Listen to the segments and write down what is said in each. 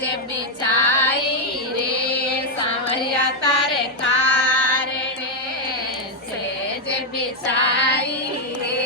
જે બિચાઈ રે સાવરિયા તારે કારણે સેજ બિચાઈ રે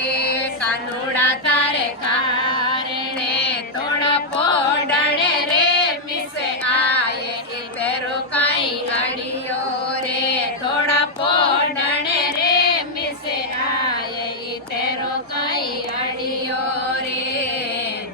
કાનુડા તારે કારણે થોડો પોડણે રે મિસે આયે એ તેરો કાઈ અડિયો રે થોડા પોડણે રે મિસે આયે એ તેરો કાઈ અડિયો રે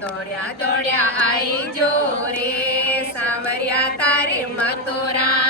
દોડ્યા દોડ્યા આઈ જો રે સાવરિયા તારે મથુરા